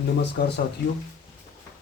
नमस्कार साथियों,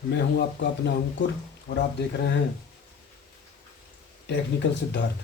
मैं हूं आपका अपना अंकुर और आप देख रहे हैं टेक्निकल सिद्धार्थ।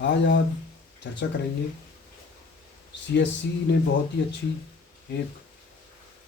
आज आप चर्चा करेंगे। सीएससी ने बहुत ही अच्छी एक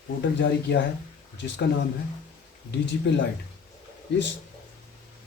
पोर्टल जारी किया है जिसका नाम है डीजीपी लाइट। इस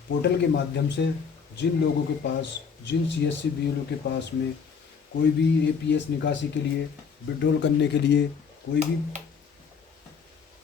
पोर्टल के माध्यम से जिन लोगों के पास, जिन सीएससी बीएलओ के पास में कोई भी एपीएस निकासी के लिए, विड्रॉल करने के लिए कोई भी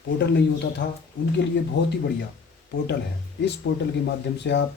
पोर्टल नहीं होता था, उनके लिए बहुत ही बढ़िया पोर्टल है। इस पोर्टल के माध्यम से आप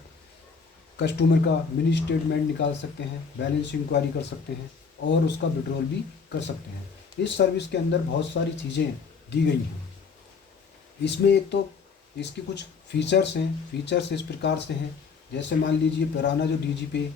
कस्टमर का मिनी स्टेटमेंट निकाल सकते हैं, बैलेंस इंक्वायरी कर सकते हैं और उसका विड्रॉल भी कर सकते हैं। इस सर्विस के अंदर बहुत सारी चीज़ें दी गई हैं। इसमें एक तो इसके कुछ फीचर्स हैं। फीचर्स इस प्रकार से हैं, जैसे मान लीजिए पुराना जो डीजीपी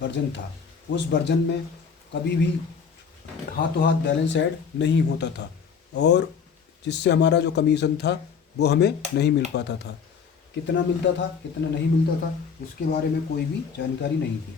वर्जन था, उस वर्जन में कभी भी हाथों हाथ बैलेंस ऐड नहीं होता था और जिससे हमारा जो कमीशन था वो हमें नहीं मिल पाता था। कितना मिलता था, कितना नहीं मिलता था, इसके बारे में कोई भी जानकारी नहीं थी।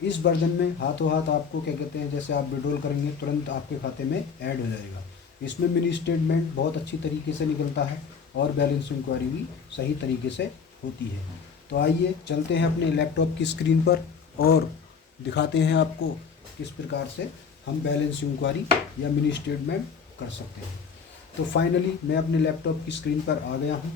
इस वर्जन में हाथों हाथ आपको क्या कहते हैं, जैसे आप विड्रॉल करेंगे तुरंत आपके खाते में ऐड हो जाएगा। इसमें मिनी स्टेटमेंट बहुत अच्छी तरीके से निकलता है और बैलेंस इंक्वायरी भी सही तरीके से होती है। तो आइए चलते हैं अपने लैपटॉप की स्क्रीन पर और दिखाते हैं आपको किस प्रकार से हम बैलेंस इंक्वायरी या मिनी स्टेटमेंट कर सकते हैं। तो फाइनली मैं अपने लैपटॉप की स्क्रीन पर आ गया हूँ,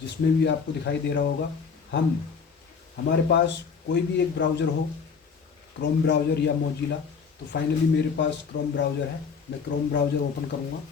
जिसमें भी आपको दिखाई दे रहा होगा। हमारे पास कोई भी एक ब्राउज़र हो, क्रोम ब्राउज़र या मोजिला। तो फाइनली मेरे पास क्रोम ब्राउज़र है, मैं क्रोम ब्राउज़र ओपन करूँगा।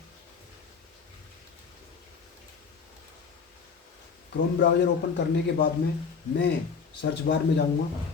क्रोम ब्राउज़र ओपन करने के बाद में मैं सर्च बार में जाऊँगा।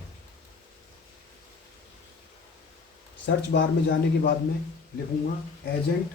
सर्च बार में जाने के बाद में लिखूँगा एजेंट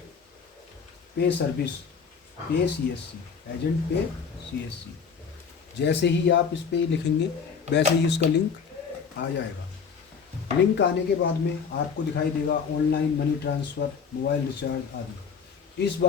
पे सर्विस, पे सीएससी, एजेंट पे सीएससी। जैसे ही आप इस पे लिखेंगे वैसे ही उसका लिंक आ जाएगा। लिंक आने के बाद में आपको दिखाई देगा online money transfer, mobile recharge आदि। इस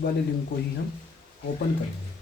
वाले लिंक को ही हम ओपन करेंगे।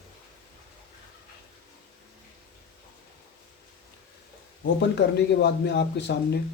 ओपन करने के बाद में आपके सामने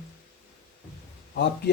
आपकी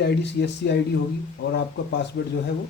आईडी सीएससी आईडी होगी और आपका पासवर्ड जो है वो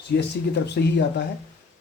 सीएससी की तरफ से ही आता है।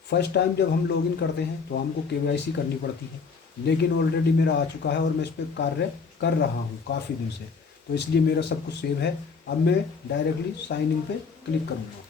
फर्स्ट टाइम जब हम लॉगिन करते हैं तो हमको केवाईसी करनी पड़ती है, लेकिन ऑलरेडी मेरा आ चुका है और मैं इस पर कार्य कर रहा हूँ काफ़ी दिन से, तो इसलिए मेरा सब कुछ सेव है। अब मैं डायरेक्टली साइन इन पे क्लिक करूँगा।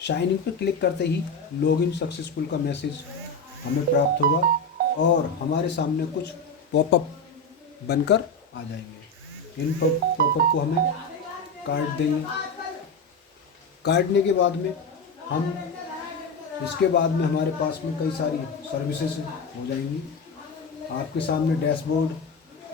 साइन इन पे क्लिक करते ही लॉगिन सक्सेसफुल का मैसेज हमें प्राप्त होगा और हमारे सामने कुछ पॉपअप बनकर आ जाएंगे। इन पॉपअप को हमें काट देंगे। काटने के बाद में इसके बाद में हमारे पास में कई सारी सर्विसेज हो जाएंगी। आपके सामने डैशबोर्ड,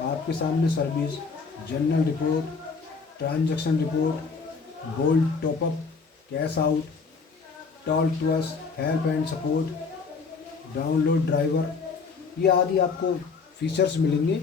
आपके सामने service, general report, transaction report, gold top up, cash out, talk to us, help and support, download driver, ये आदि आपको फीचर्स मिलेंगे।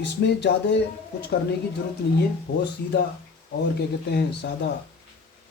इसमें ज़्यादा कुछ करने की ज़रूरत नहीं है, बहुत सीधा और क्या कहते हैं सादा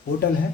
पोर्टल है।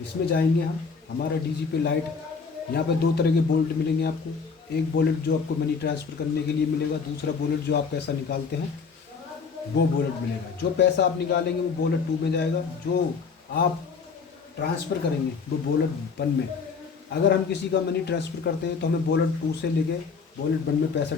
इसमें जाएंगे हम, हमारा डीजीपी लाइट, यहाँ पे दो तरह के वॉलेट मिलेंगे आपको। एक वॉलेट जो आपको मनी ट्रांसफ़र करने के लिए मिलेगा, दूसरा वॉलेट जो आप पैसा निकालते हैं वो वॉलेट मिलेगा। जो पैसा आप निकालेंगे वो वॉलेट 2 में जाएगा, जो आप ट्रांसफ़र करेंगे वो वॉलेट 1 में। अगर हम किसी का मनी ट्रांसफ़र करते हैं तो हमें वॉलेट 2 से लेके वॉलेट 1 में पैसा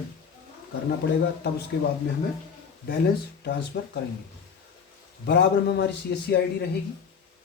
करना पड़ेगा, तब उसके बाद में हमें बैलेंस ट्रांसफ़र करेंगे। बराबर में हमारी सीएससी आईडी रहेगी।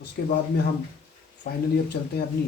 उसके बाद में हम फाइनली अब चलते हैं अपनी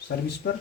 सर्विस पर।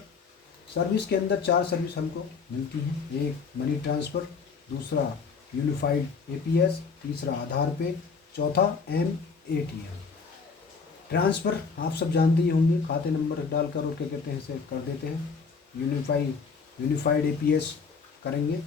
सर्विस के अंदर 4 सर्विस हमको मिलती हैं। एक मनी ट्रांसफ़र, दूसरा यूनिफाइड एपीएस, तीसरा आधार पे, चौथा एमएटीएम। ट्रांसफ़र आप सब जानते ही होंगे, खाते नंबर डालकर और क्या कहते हैं इसे कर देते हैं। यूनिफाइड एपीएस करेंगे।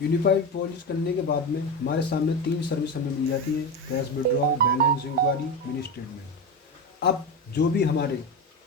यूनिफाइड पॉलिश करने के बाद में हमारे सामने 3 सर्विस हमें मिल जाती है, cash withdrawal, balance enquiry, mini statement. अब जो भी हमारे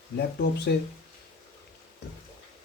लैपटॉप से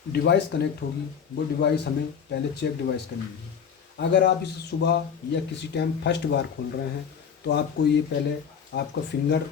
डिवाइस कनेक्ट होगी वो डिवाइस हमें पहले चेक डिवाइस करनी है। अगर आप इसे सुबह या किसी टाइम फर्स्ट बार खोल रहे हैं तो आपको ये पहले आपका फिंगर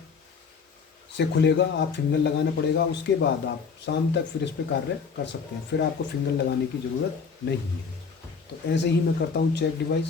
से खुलेगा। आप फिंगर लगाना पड़ेगा, उसके बाद आप शाम तक फिर इस पर कार्य कर सकते हैं, फिर आपको फिंगर लगाने की ज़रूरत नहीं है। तो ऐसे ही मैं करता हूँ चेक डिवाइस।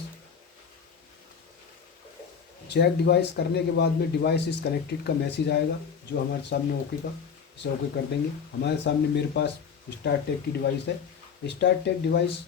चेक डिवाइस करने के बाद में डिवाइस इस कनेक्टेड का मैसेज आएगा जो हमारे सामने ओके का, इसे ओके कर देंगे। हमारे सामने मेरे पास स्टार्ट टैग की डिवाइस है, स्टार्ट टैग डिवाइस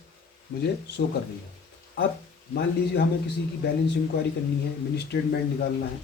मुझे शो कर रही है। अब मान लीजिए हमें किसी की बैलेंस इंक्वायरी करनी है, मिनी स्टेटमेंट निकालना है,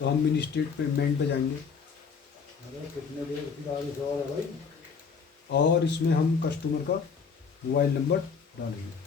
तो हम मिनी स्टेटमेंट पे जाएंगे और इसमें हम कस्टमर का मोबाइल नंबर डालेंगे।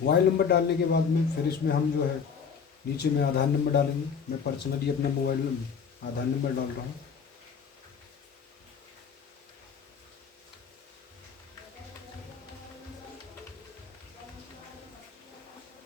मोबाइल नंबर डालने के बाद में फिर इसमें हम जो है नीचे में आधार नंबर डालेंगे। मैं पर्सनली अपना मोबाइल में आधार नंबर डाल रहा हूँ।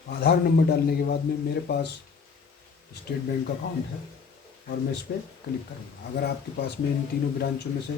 आधार नंबर डालने के बाद में मेरे पास स्टेट बैंक का अकाउंट है और मैं इस पर क्लिक करूँगा। अगर आपके पास में इन तीनों ब्रांचों में से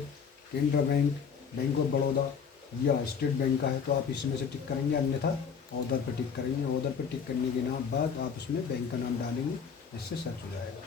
Canara bank, bank of Baroda या स्टेट बैंक का है तो आप इसमें से टिक करेंगे, अन्यथा ऑर्डर पर टिक करेंगे। ऑर्डर पर टिक करने के बाद आप उसमें बैंक का नाम डालेंगे, इससे सर्च हो जाएगा।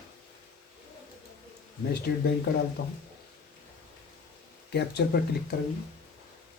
मैं स्टेट बैंक का डालता हूँ। कैप्चर पर क्लिक करेंगे।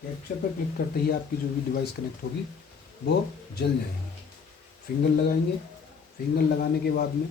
कैप्चर पर क्लिक करते ही आपकी जो भी डिवाइस कनेक्ट होगी वो जल जाएगी। फिंगर लगाएंगे, फिंगर लगाने के बाद में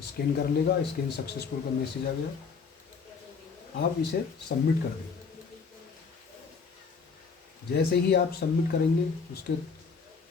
स्कैन कर लेगा, स्कैन सक्सेसफुल का मैसेज आ गया। आप इसे सबमिट कर देंगे। जैसे ही आप सबमिट करेंगे उसके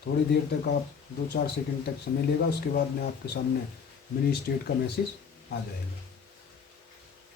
थोड़ी देर तक, आप 2-4 सेकंड तक समय लेगा, उसके बाद में आपके सामने मिनी स्टेट का मैसेज आ जाएगा।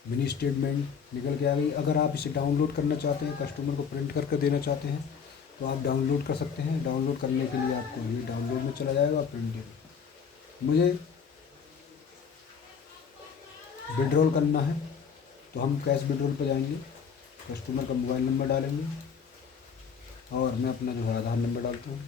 मिनी स्टेटमेंट निकल के आ गई। अगर आप इसे डाउनलोड करना चाहते हैं, कस्टमर को प्रिंट करके देना चाहते हैं तो आप डाउनलोड कर सकते हैं। डाउनलोड करने के लिए आपको ये डाउनलोड में चला जाएगा, प्रिंट मुझे विड्रॉल करना है तो हम कैश विड्रॉल पर जाएंगे, कस्टमर का मोबाइल नंबर डालेंगे और मैं अपना जो है आधार नंबर डालता हूँ।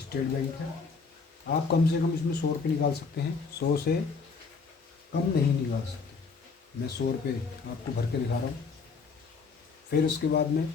स्टेट बैंक है। आप कम से कम इसमें 100 रुपये निकाल सकते हैं, 100 से कम नहीं निकाल सकते। मैं 100 रुपये आपको भर के दिखा रहा हूँ। फिर उसके बाद में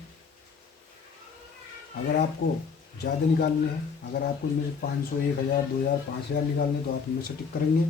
अगर आपको ज़्यादा निकालने हैं, अगर आपको इनमें से 500, 1000, 2000, 5000 निकालने तो आप इनमें से टिक करेंगे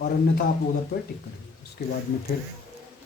और अन्यथा आप उधर पर टिक करेंगे। उसके बाद में फिर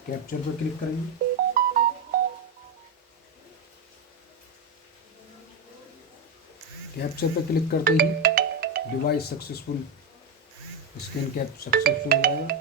कैप्चर पर क्लिक करेंगे। कैप्चर पर क्लिक करते ही डिवाइस सक्सेसफुल, स्कैन कैप सक्सेसफुल हो जाएगा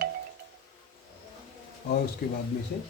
और उसके बाद में इसे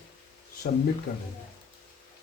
सबमिट कर देंगे।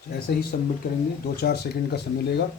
जैसे ही सबमिट करेंगे 2-4 सेकंड का समय लेगा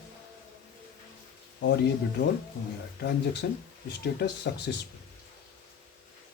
और ये विड्रॉल हो गया। Transaction status successful.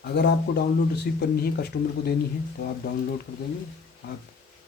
अगर आपको डाउनलोड रिसीव करनी है, कस्टमर को देनी है तो आप डाउनलोड कर देंगे, आप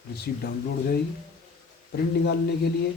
रिसीव डाउनलोड हो जाएगी। प्रिंट निकालने के लिए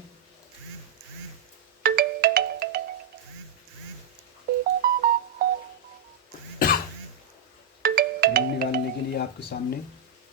आपके सामने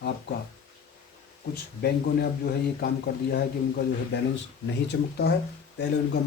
आपका कुछ बैंकों ने अब जो है ये काम कर दिया है कि उनका जो है बैलेंस नहीं चमकता है। पहले उनका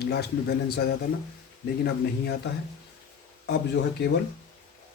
लास्ट में बैलेंस आ जाता ना, लेकिन अब नहीं आता है। अब जो है केवल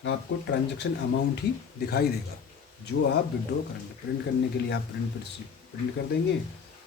आपको ट्रांजैक्शन अमाउंट ही दिखाई देगा जो आप विड्रॉ करेंगे। प्रिंट करने के लिए आप प्रिंट कर देंगे,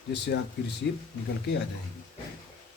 जिससे आपकी रिसीप्ट निकल के आ जाएगी।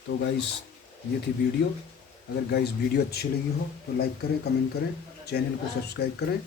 तो गाइस ये थी वीडियो। अगर गाइस वीडियो अच्छी लगी हो तो लाइक करें, कमेंट करें, चैनल को सब्सक्राइब करें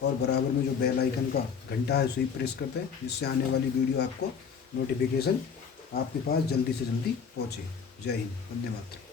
और बराबर में जो बेल आइकन का घंटा है उसे प्रेस करते हैं, जिससे आने वाली वीडियो आपको नोटिफिकेशन आपके पास जल्दी से जल्दी पहुँचे। जय हिंद, वंदे मातरम।